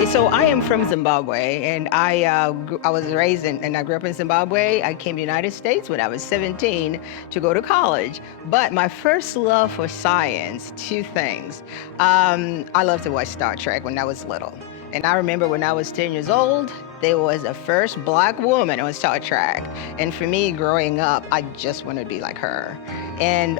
Okay, so I am from Zimbabwe, and I was raised and I grew up in Zimbabwe. I came to the United States when I was 17 to go to college. But my first love for science, two things. I loved to watch Star Trek when I was little. And I remember when I was 10 years old, there was a first Black woman on Star Trek. And for me, growing up, I just wanted to be like her. And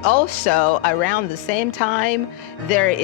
also, around the same time, there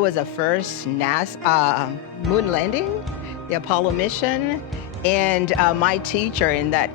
was a first NASA moon landing, the Apollo mission. And my teacher in that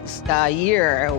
year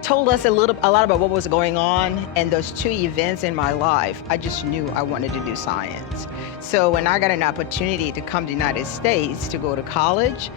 told us a lot about what was going on, and those two events in my life, I just knew I wanted to do science. So when I got an opportunity to come to the United States to go to college,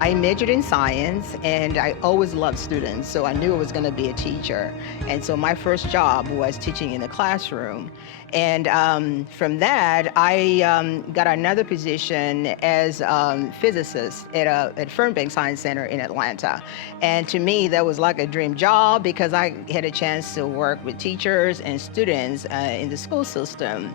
I majored in science, and I always loved students, so I knew I was going to be a teacher. And so my first job was teaching in the classroom. And from that, I got another position as a physicist at Paving Science Center in Atlanta. And to me, that was like a dream job because I had a chance to work with teachers and students in the school system.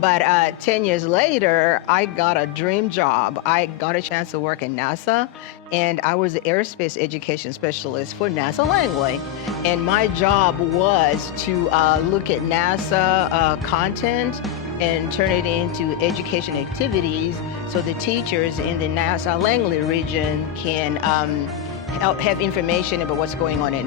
But 10 years later, I got a dream job. I got a chance to work in NASA, and I was the aerospace education specialist for NASA Langley. And my job was to look at NASA content and turn it into education activities so the teachers in the NASA Langley region can have information about what's going on at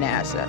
NASA.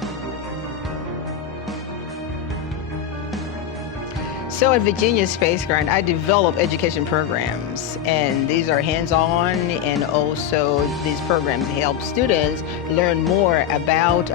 So at Virginia Space Grant, I develop education programs, and these are hands-on, and also these programs help students learn more about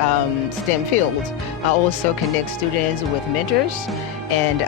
STEM fields. I also connect students with mentors and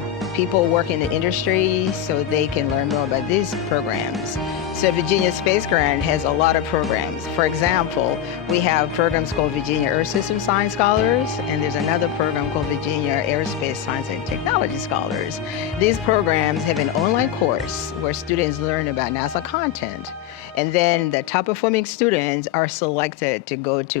people working in the industry so they can learn more about these programs. So Virginia Space Grant has a lot of programs. For example, we have programs called Virginia Earth System Science Scholars, and there's another program called Virginia Aerospace Science and Technology Scholars. These programs have an online course where students learn about NASA content. And then the top performing students are selected to go to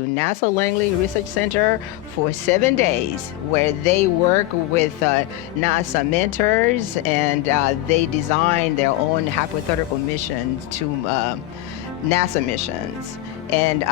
NASA Langley Research Center for 7 days, where they work with NASA mentors, and they design their own hypothetical missions to NASA missions. And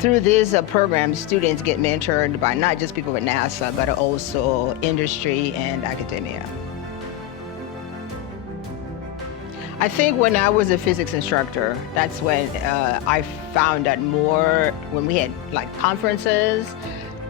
through this program, students get mentored by not just people at NASA, but also industry and academia. I think when I was a physics instructor, that's when I found that more, when we had like conferences,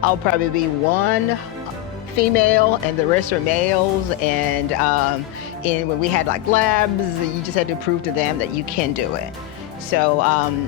I'll probably be one female and the rest are males. And when we had like labs, you just had to prove to them that you can do it. So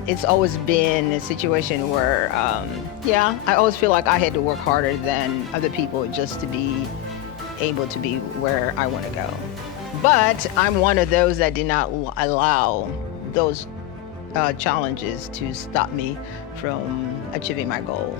it's always been a situation where, yeah, I always feel like I had to work harder than other people just to be able to be where I want to go. But I'm one of those that did not allow those challenges to stop me from achieving my goal.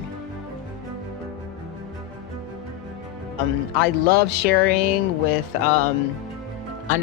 I love sharing with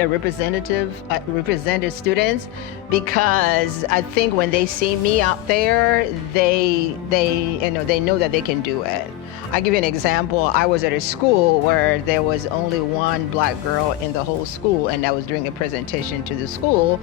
represented students, because I think when they see me out there, they know that they can do it. I'll give you an example. I was at a school where there was only one Black girl in the whole school, and I was doing a presentation to the school.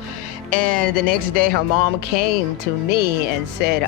And the next day, her mom came to me and said,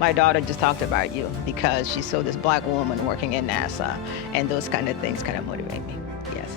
my daughter just talked about you because she saw this Black woman working at NASA. And those kind of things kind of motivate me, yes.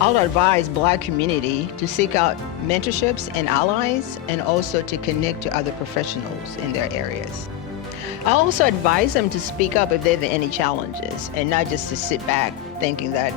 I'll advise Black community to seek out mentorships and allies, and also to connect to other professionals in their areas. I also advise them to speak up if they have any challenges, and not just to sit back thinking that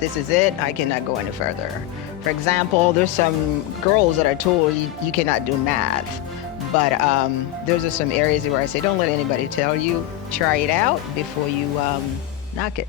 this is it, I cannot go any further. For example, there's some girls that are told you cannot do math, but those are some areas where I say, don't let anybody tell you, try it out before you knock it.